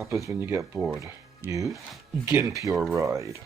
happens when you get bored. You gimp your ride.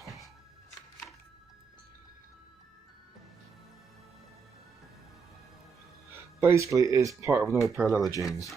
Basically, it's part of another pair of leather jeans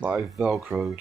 that I've velcroed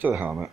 to the helmet.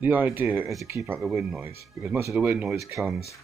The idea is to keep out the wind noise, because most of the wind noise comes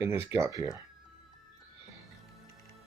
in this gap here.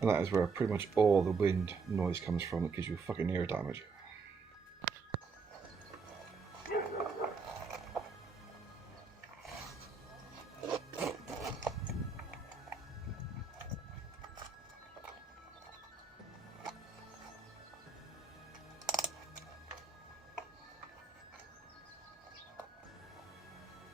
And that is where pretty much all the wind noise comes from. It gives you fucking ear damage.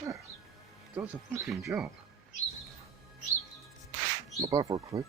Yeah, does a fucking job. Not bad for a quick.